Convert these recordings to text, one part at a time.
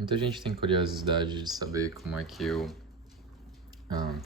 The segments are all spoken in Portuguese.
Muita gente tem curiosidade de saber como é que eu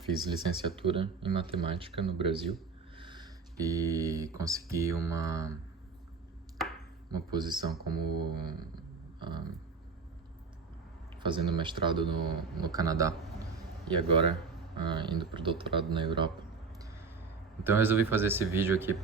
fiz licenciatura em matemática no Brasil e consegui uma posição como fazendo mestrado no Canadá e agora indo para o doutorado na Europa. Então eu resolvi fazer esse vídeo aqui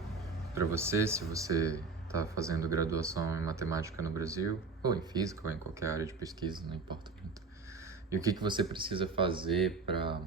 para você, se você está fazendo graduação em matemática no Brasil, ou em física, ou em qualquer área de pesquisa, não importa muito. E o que você precisa fazer para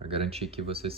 garantir que você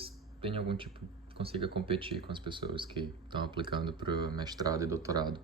tenha algum tipo, consiga competir com as pessoas que estão aplicando para o mestrado e doutorado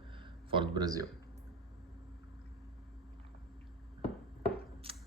fora do Brasil.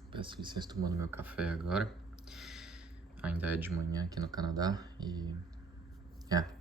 Peço licença tomando meu café agora. Ainda é de manhã aqui no Canadá e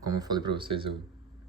como eu falei para vocês, eu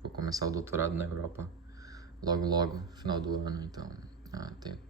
vou começar o doutorado na Europa logo, final do ano, então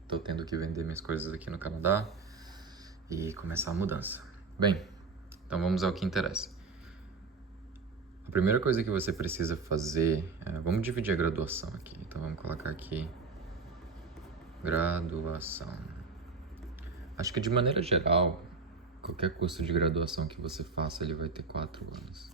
tô tendo que vender minhas coisas aqui no Canadá e começar a mudança. Bem, então vamos ao que interessa. A primeira coisa que você precisa fazer vamos dividir a graduação aqui, então vamos colocar aqui graduação. Acho que de maneira geral, qualquer curso de graduação que você faça, ele vai ter 4 anos.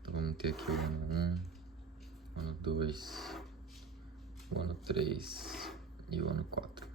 Então vamos ter aqui o ano 1, o ano 2, o ano 3 e o ano 4. O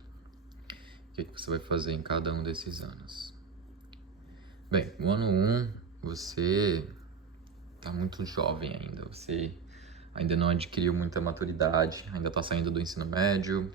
que você vai fazer em cada um desses anos? Bem, no ano 1, você está muito jovem ainda, você ainda não adquiriu muita maturidade, ainda está saindo do ensino médio,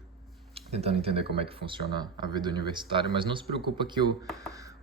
tentando entender como é que funciona a vida universitária, mas não se preocupa que o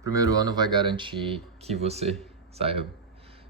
primeiro ano vai garantir que você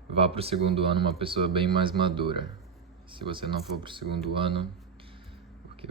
vá para o segundo ano uma pessoa bem mais madura. Se você não for para o segundo ano, porque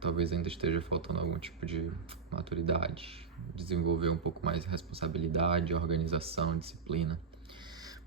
talvez ainda esteja faltando algum tipo de maturidade, desenvolver um pouco mais de responsabilidade, organização, disciplina.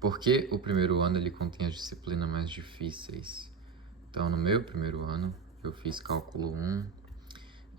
Porque o primeiro ano ele contém as disciplinas mais difíceis. Então, no meu primeiro ano, eu fiz cálculo 1,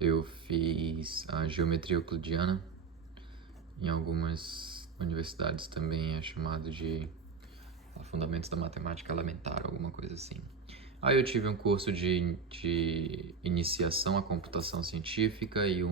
eu fiz a geometria euclidiana. Em algumas universidades também é chamado de Fundamentos da Matemática Elementar, alguma coisa assim. Aí eu tive um curso de iniciação à computação científica e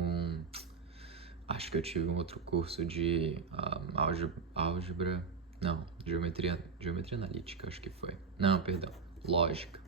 acho que eu tive um outro curso de álgebra, não, geometria analítica, acho que foi. Não, perdão, lógica.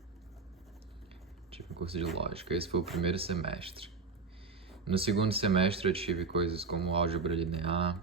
Tive um curso de lógica, esse foi o primeiro semestre. No segundo semestre eu tive coisas como álgebra linear,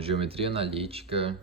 geometria analítica,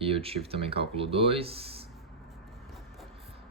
e eu tive também cálculo 2,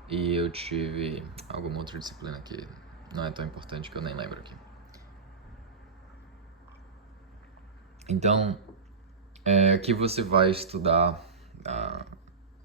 e eu tive alguma outra disciplina que não é tão importante que eu nem lembro aqui. Então, aqui você vai estudar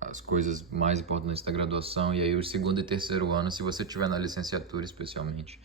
as coisas mais importantes da graduação, e aí o segundo e terceiro ano, se você estiver na licenciatura especialmente,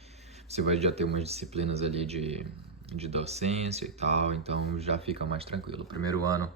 você vai já ter umas disciplinas ali de docência e tal, então já fica mais tranquilo. O primeiro ano,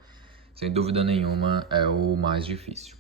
sem dúvida nenhuma, é o mais difícil.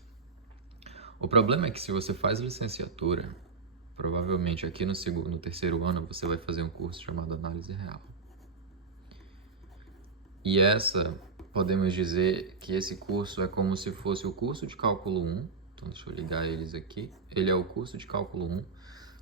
O problema é que se você faz licenciatura, provavelmente aqui no terceiro ano você vai fazer um curso chamado Análise Real. E podemos dizer que esse curso é como se fosse o curso de cálculo 1, então deixa eu ligar eles aqui, ele é o curso de cálculo 1,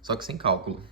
só que sem cálculo.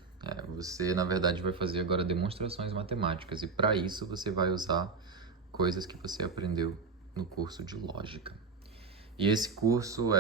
Você, na verdade, vai fazer agora demonstrações matemáticas, e para isso você vai usar coisas que você aprendeu no curso de lógica. E esse curso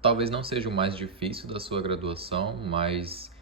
talvez não seja o mais difícil da sua graduação, mas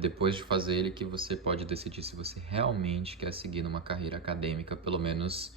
depois de fazer ele que você pode decidir se você realmente quer seguir numa carreira acadêmica, pelo menos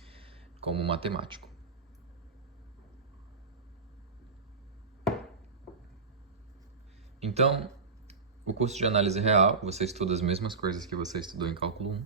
como matemático. Então, o curso de análise real, você estuda as mesmas coisas que você estudou em cálculo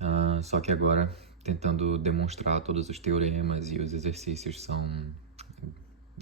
1, só que agora tentando demonstrar todos os teoremas, e os exercícios são,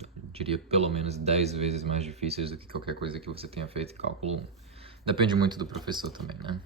eu diria, pelo menos 10 vezes mais difíceis do que qualquer coisa que você tenha feito em cálculo 1. Depende muito do professor também, né?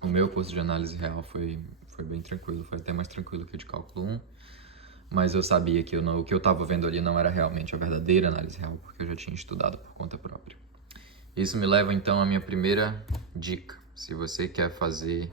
O meu curso de análise real foi bem tranquilo, foi até mais tranquilo que o de cálculo 1, mas eu sabia que o que eu estava vendo ali não era realmente a verdadeira análise real, porque eu já tinha estudado por conta própria. Isso me leva então à minha primeira dica. Se você quer fazer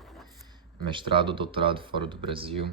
mestrado ou doutorado fora do Brasil,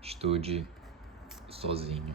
estude sozinho.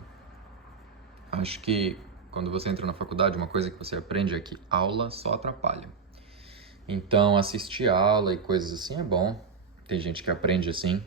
Acho que quando você entra na faculdade, uma coisa que você aprende é que aula só atrapalha. Então, assistir aula e coisas assim é bom. Tem gente que aprende assim.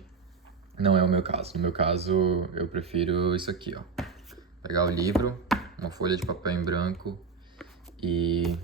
Não é o meu caso. No meu caso, eu prefiro isso aqui, ó. Pegar o livro, uma folha de papel em branco e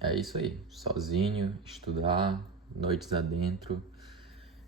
é isso aí. Sozinho, estudar, noites adentro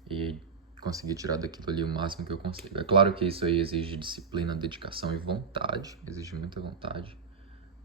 e conseguir tirar daquilo ali o máximo que eu consigo. É claro que isso aí exige disciplina, dedicação e vontade. Exige muita vontade.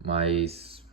Mas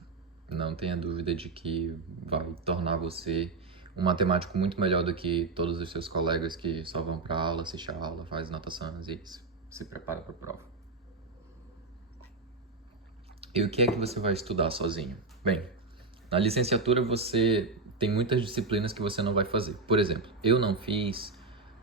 não tenha dúvida de que vai tornar você um matemático muito melhor do que todos os seus colegas que só vão para aula, assistem a aula, fazem anotações e se prepara para a prova. E o que é que você vai estudar sozinho? Bem, na licenciatura você tem muitas disciplinas que você não vai fazer. Por exemplo, eu não fiz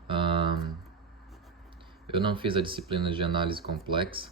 a disciplina de análise complexa,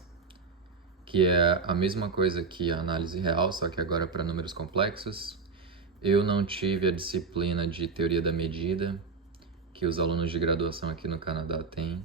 que é a mesma coisa que a análise real, só que agora para números complexos. Eu não tive a disciplina de teoria da medida, que os alunos de graduação aqui no Canadá têm.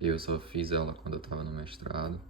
Eu só fiz ela quando eu estava no mestrado.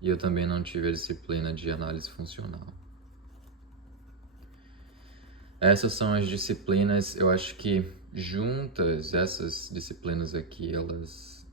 E eu também não tive a disciplina de análise funcional. Essas são as disciplinas, eu acho que juntas, essas disciplinas aqui, elas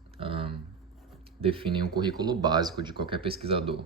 definem o currículo básico de qualquer pesquisador.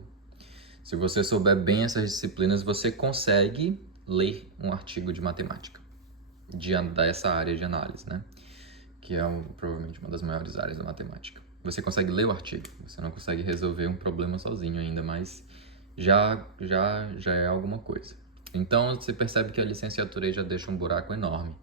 Se você souber bem essas disciplinas, você consegue ler um artigo de matemática, dessa área de análise, né? Que é provavelmente uma das maiores áreas da matemática. Você consegue ler o artigo, você não consegue resolver um problema sozinho ainda, mas já é alguma coisa. Então, você percebe que a licenciatura aí já deixa um buraco enorme.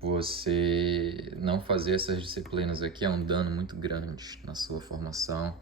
Você não fazer essas disciplinas aqui é um dano muito grande na sua formação.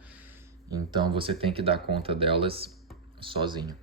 Então, você tem que dar conta delas sozinho.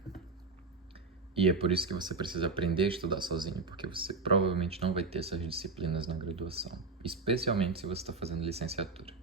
E é por isso que você precisa aprender a estudar sozinho, porque você provavelmente não vai ter essas disciplinas na graduação, especialmente se você está fazendo licenciatura.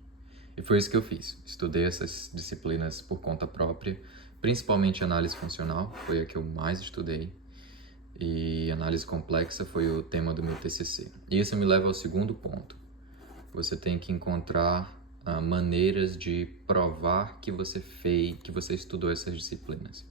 E foi isso que eu fiz. Estudei essas disciplinas por conta própria, principalmente análise funcional, foi a que eu mais estudei, e análise complexa foi o tema do meu TCC. E isso me leva ao segundo ponto. Você tem que encontrar maneiras de provar que você estudou essas disciplinas.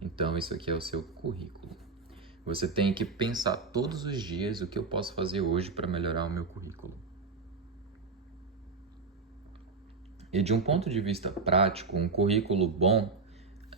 Então, isso aqui é o seu currículo. Você tem que pensar todos os dias o que eu posso fazer hoje para melhorar o meu currículo. E de um ponto de vista prático, um currículo bom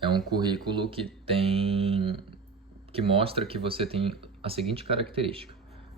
é um currículo que mostra que você tem a seguinte característica.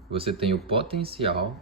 Você tem o potencial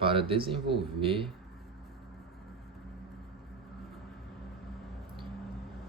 para desenvolver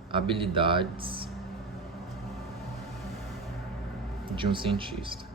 habilidades de um cientista.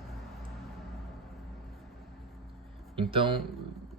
Então,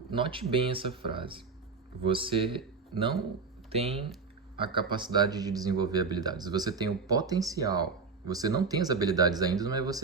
note bem essa frase. Você não tem a capacidade de desenvolver habilidades. Você tem o potencial. Você não tem as habilidades ainda, mas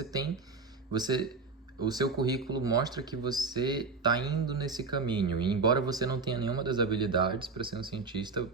o seu currículo mostra que você está indo nesse caminho. E embora você não tenha nenhuma das habilidades para ser um cientista,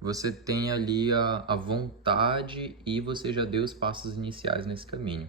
você tem ali a vontade e você já deu os passos iniciais nesse caminho.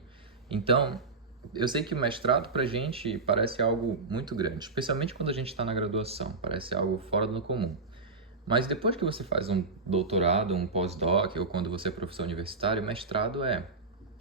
Então, eu sei que o mestrado pra gente parece algo muito grande, especialmente quando a gente está na graduação, parece algo fora do comum. Mas depois que você faz um doutorado, um pós-doc, ou quando você é professor universitário, mestrado é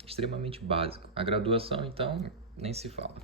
extremamente básico. A graduação, então, nem se fala.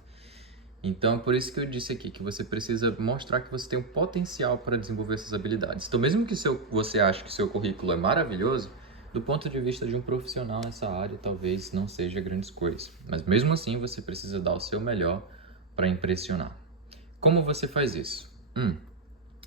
Então, por isso que eu disse aqui que você precisa mostrar que você tem um potencial para desenvolver essas habilidades. Então, mesmo que você ache que seu currículo é maravilhoso, do ponto de vista de um profissional nessa área, talvez não seja grandes coisas. Mas mesmo assim, você precisa dar o seu melhor para impressionar. Como você faz isso?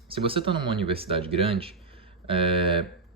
Se você está numa universidade grande,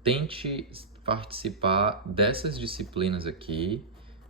tente participar dessas disciplinas aqui,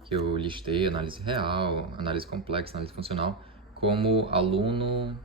que eu listei, análise real, análise complexa, análise funcional, como aluno...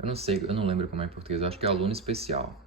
eu não lembro como é em português, eu acho que é aluno especial.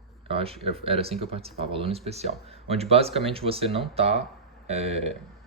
Era assim que eu participava, aluno especial. Onde basicamente você não está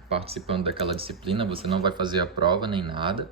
participando daquela disciplina, você não vai fazer a prova nem nada,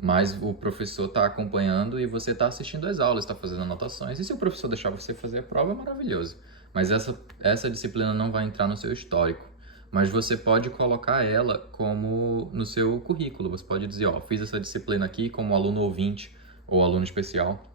mas o professor está acompanhando e você está assistindo às aulas, está fazendo anotações. E se o professor deixar você fazer a prova, é maravilhoso. Mas essa disciplina não vai entrar no seu histórico. Mas você pode colocar ela como no seu currículo. Você pode dizer, fiz essa disciplina aqui como aluno ouvinte ou aluno especial.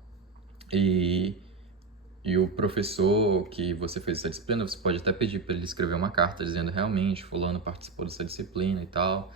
E E o professor que você fez essa disciplina, você pode até pedir para ele escrever uma carta dizendo realmente, fulano participou dessa disciplina e tal.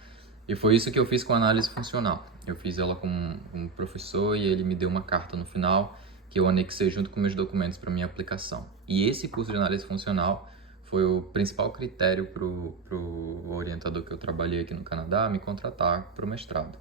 E foi isso que eu fiz com a análise funcional. Eu fiz ela com um professor e ele me deu uma carta no final que eu anexei junto com meus documentos para minha aplicação. E esse curso de análise funcional foi o principal critério para o orientador que eu trabalhei aqui no Canadá me contratar para o mestrado.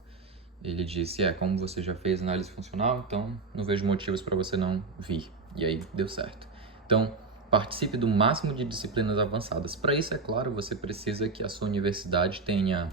Ele disse, como você já fez análise funcional, então não vejo motivos para você não vir. E aí deu certo. Então, participe do máximo de disciplinas avançadas. Para isso, é claro, você precisa que a sua universidade tenha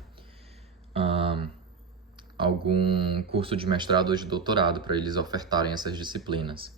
algum curso de mestrado ou de doutorado para eles ofertarem essas disciplinas.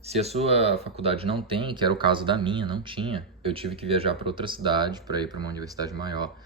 Se a sua faculdade não tem, que era o caso da minha, não tinha, eu tive que viajar para outra cidade para ir para uma universidade maior,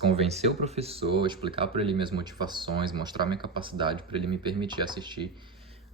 convencer o professor, explicar para ele minhas motivações, mostrar minha capacidade para ele me permitir assistir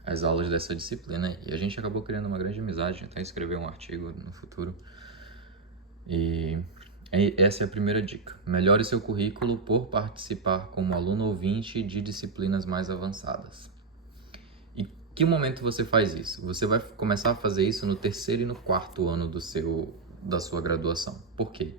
às aulas dessa disciplina. E a gente acabou criando uma grande amizade, até escrever um artigo no futuro. E essa é a primeira dica. Melhore seu currículo por participar como aluno ouvinte de disciplinas mais avançadas. E que momento você faz isso? Você vai começar a fazer isso no terceiro e no quarto ano da sua graduação. Por quê?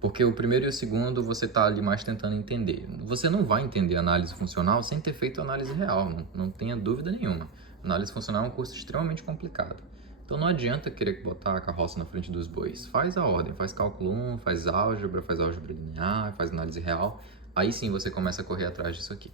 Porque o primeiro e o segundo você está ali mais tentando entender. Você não vai entender análise funcional sem ter feito análise real, não tenha dúvida nenhuma. Análise funcional é um curso extremamente complicado. Então não adianta querer botar a carroça na frente dos bois. Faz a ordem, faz cálculo 1, faz álgebra linear, faz análise real. Aí sim você começa a correr atrás disso aqui.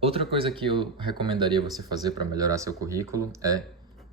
Outra coisa que eu recomendaria você fazer para melhorar seu currículo é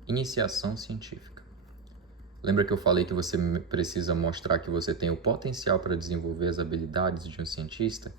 iniciação científica. Lembra que eu falei que você precisa mostrar que você tem o potencial para desenvolver as habilidades de um cientista?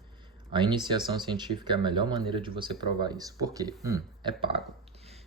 A iniciação científica é a melhor maneira de você provar isso. Por quê? É pago.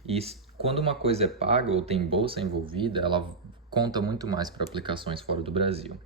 E quando uma coisa é paga ou tem bolsa envolvida, ela conta muito mais para aplicações fora do Brasil.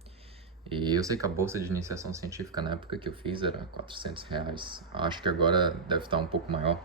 E eu sei que a bolsa de iniciação científica na época que eu fiz era R$400. Acho que agora deve estar um pouco maior,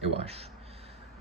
eu acho.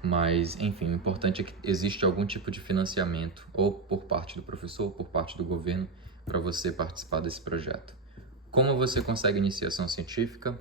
Mas, enfim, o importante é que existe algum tipo de financiamento, ou por parte do professor, ou por parte do governo, para você participar desse projeto. Como você consegue iniciação científica?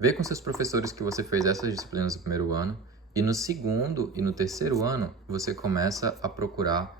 Vê com seus professores que você fez essas disciplinas no primeiro ano, e no segundo e no terceiro ano você começa a procurar,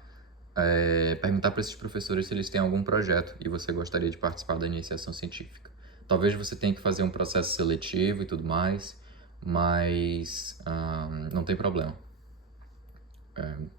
perguntar para esses professores se eles têm algum projeto e você gostaria de participar da iniciação científica. Talvez você tenha que fazer um processo seletivo e tudo mais, mas não tem problema.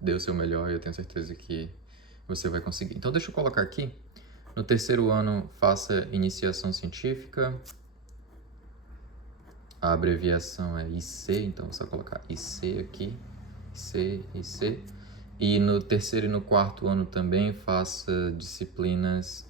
Dê o seu melhor e eu tenho certeza que você vai conseguir. Então deixa eu colocar aqui. No terceiro ano, faça iniciação científica. A abreviação é IC, então vou só colocar IC aqui. IC. E no terceiro e no quarto ano também faça disciplinas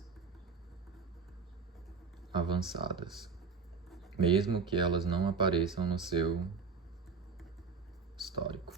avançadas, mesmo que elas não apareçam no seu histórico.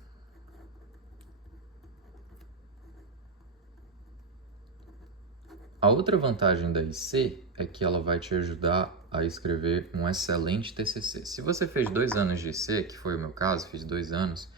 A outra vantagem da IC é que ela vai te ajudar a escrever um excelente TCC. Se você fez 2 anos de IC, que foi o meu caso, fiz 2 anos,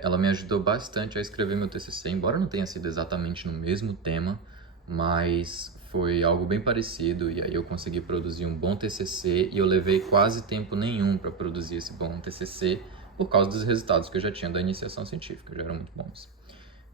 ela me ajudou bastante a escrever meu TCC, embora não tenha sido exatamente no mesmo tema, mas foi algo bem parecido e aí eu consegui produzir um bom TCC e eu levei quase tempo nenhum para produzir esse bom TCC por causa dos resultados que eu já tinha da iniciação científica, já eram muito bons.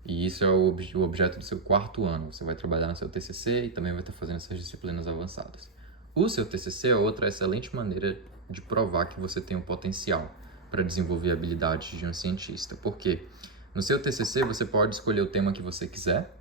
E isso é o objeto do seu quarto ano. Você vai trabalhar no seu TCC e também vai estar fazendo essas disciplinas avançadas. O seu TCC é outra excelente maneira de provar que você tem um potencial para desenvolver habilidades de um cientista. Por quê? No seu TCC você pode escolher o tema que você quiser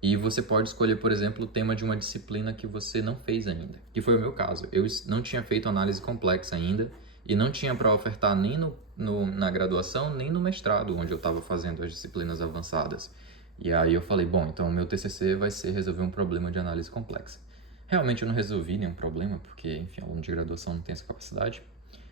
e você pode escolher, por exemplo, o tema de uma disciplina que você não fez ainda, que foi o meu caso. Eu não tinha feito análise complexa ainda e não tinha para ofertar nem na graduação, nem no mestrado, onde eu estava fazendo as disciplinas avançadas. E aí eu falei, bom, então o meu TCC vai ser resolver um problema de análise complexa. Realmente eu não resolvi nenhum problema, porque, enfim, aluno de graduação não tem essa capacidade,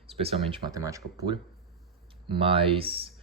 especialmente matemática pura, mas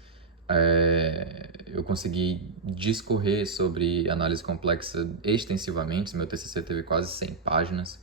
eu consegui discorrer sobre análise complexa extensivamente. Meu TCC teve quase 100 páginas,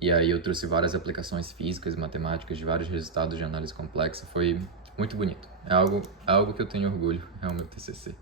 e aí eu trouxe várias aplicações físicas e matemáticas de vários resultados de análise complexa. Foi muito bonito. É algo que eu tenho orgulho, é o meu TCC.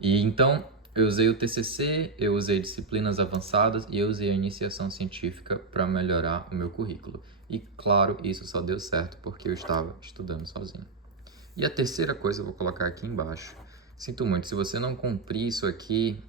E então, eu usei o TCC, eu usei disciplinas avançadas e eu usei a iniciação científica para melhorar o meu currículo. E claro, isso só deu certo porque eu estava estudando sozinho. E a terceira coisa eu vou colocar aqui embaixo, Sinto muito, se você não cumprir isso aqui,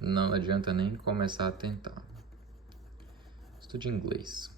não adianta nem começar a tentar. Estude inglês.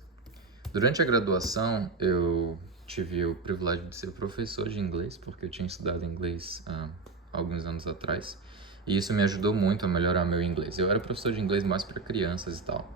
Durante a graduação, eu tive o privilégio de ser professor de inglês, porque eu tinha estudado inglês há alguns anos atrás, e isso me ajudou muito a melhorar meu inglês. Eu era professor de inglês mais para crianças e tal,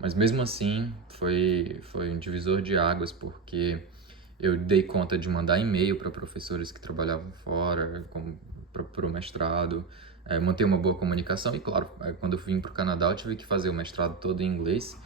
mas mesmo assim foi um divisor de águas, porque eu dei conta de mandar e-mail para professores que trabalhavam fora, para o mestrado, manter uma boa comunicação. E claro, quando eu vim para o Canadá, eu tive que fazer o mestrado todo em inglês.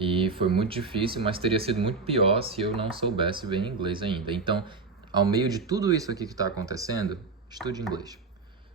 E foi muito difícil, mas teria sido muito pior se eu não soubesse bem inglês ainda. Então, ao meio de tudo isso aqui que está acontecendo, estude inglês.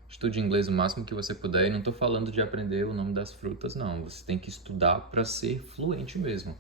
Estude inglês o máximo que você puder. E não estou falando de aprender o nome das frutas, não. Você tem que estudar para ser fluente mesmo.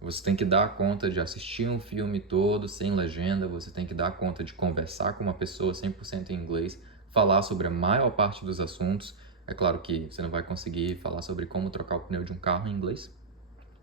Você tem que dar conta de assistir um filme todo sem legenda, você tem que dar conta de conversar com uma pessoa 100% em inglês, falar sobre a maior parte dos assuntos. É claro que você não vai conseguir falar sobre como trocar o pneu de um carro em inglês,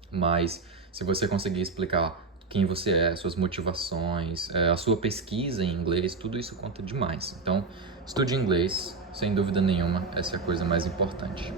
mas se você conseguir explicar quem você é, suas motivações, a sua pesquisa em inglês, tudo isso conta demais. Então, estude inglês, sem dúvida nenhuma, essa é a coisa mais importante.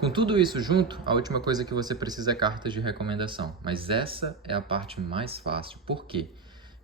Com tudo isso junto, a última coisa que você precisa é cartas de recomendação. Mas essa é a parte mais fácil. Por quê?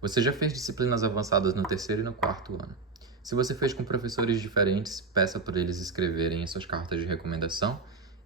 Você já fez disciplinas avançadas no terceiro e no quarto ano. Se você fez com professores diferentes, peça para eles escreverem as suas cartas de recomendação.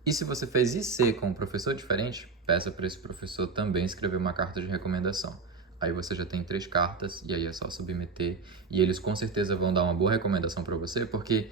E se você fez IC com um professor diferente, peça para esse professor também escrever uma carta de recomendação. Aí você já tem 3 cartas e aí é só submeter. E eles com certeza vão dar uma boa recomendação para você, porque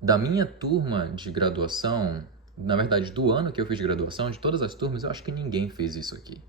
da minha turma de graduação, na verdade do ano que eu fiz de graduação, de todas as turmas, eu acho que ninguém fez isso aqui.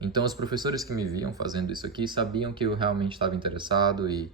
Então os professores que me viam fazendo isso aqui sabiam que eu realmente estava interessado e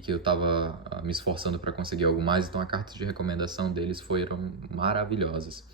que eu estava me esforçando para conseguir algo mais, então a carta de recomendação deles foram maravilhosas.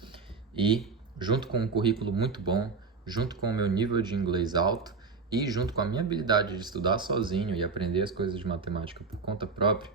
E junto com um currículo muito bom, junto com o meu nível de inglês alto e junto com a minha habilidade de estudar sozinho e aprender as coisas de matemática por conta própria,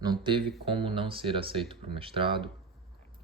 não teve como não ser aceito para o mestrado.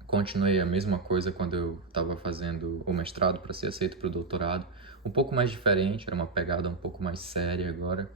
Continuei a mesma coisa quando eu estava fazendo o mestrado para ser aceito para o doutorado. Um pouco mais diferente, era uma pegada um pouco mais séria agora.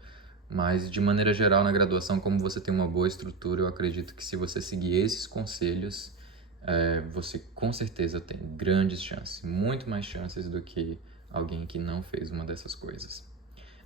Mas, de maneira geral, na graduação, como você tem uma boa estrutura, eu acredito que se você seguir esses conselhos, você com certeza tem grandes chances, muito mais chances do que alguém que não fez uma dessas coisas.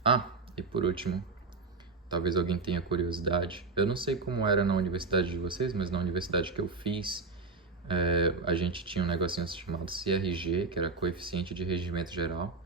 Ah, e por último, talvez alguém tenha curiosidade. Eu não sei como era na universidade de vocês, mas na universidade que eu fiz, a gente tinha um negocinho chamado CRG, que era Coeficiente de Regimento Geral.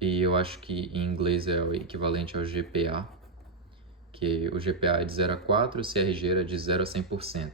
E eu acho que em inglês é o equivalente ao GPA, que o GPA é de 0 a 4, o CRG era de 0 a 100%.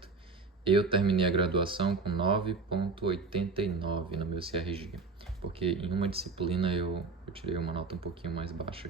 Eu terminei a graduação com 9,89 no meu CRG, porque em uma disciplina eu tirei uma nota um pouquinho mais baixa.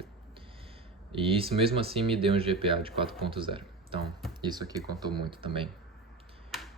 E isso mesmo assim me deu um GPA de 4,0. Então, isso aqui contou muito também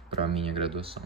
para a minha graduação,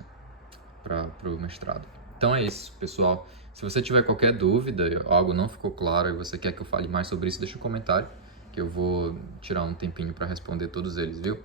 para o mestrado. Então é isso, pessoal. Se você tiver qualquer dúvida, algo não ficou claro e você quer que eu fale mais sobre isso, deixa um comentário, que eu vou tirar um tempinho para responder todos eles, viu?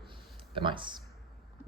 Até mais.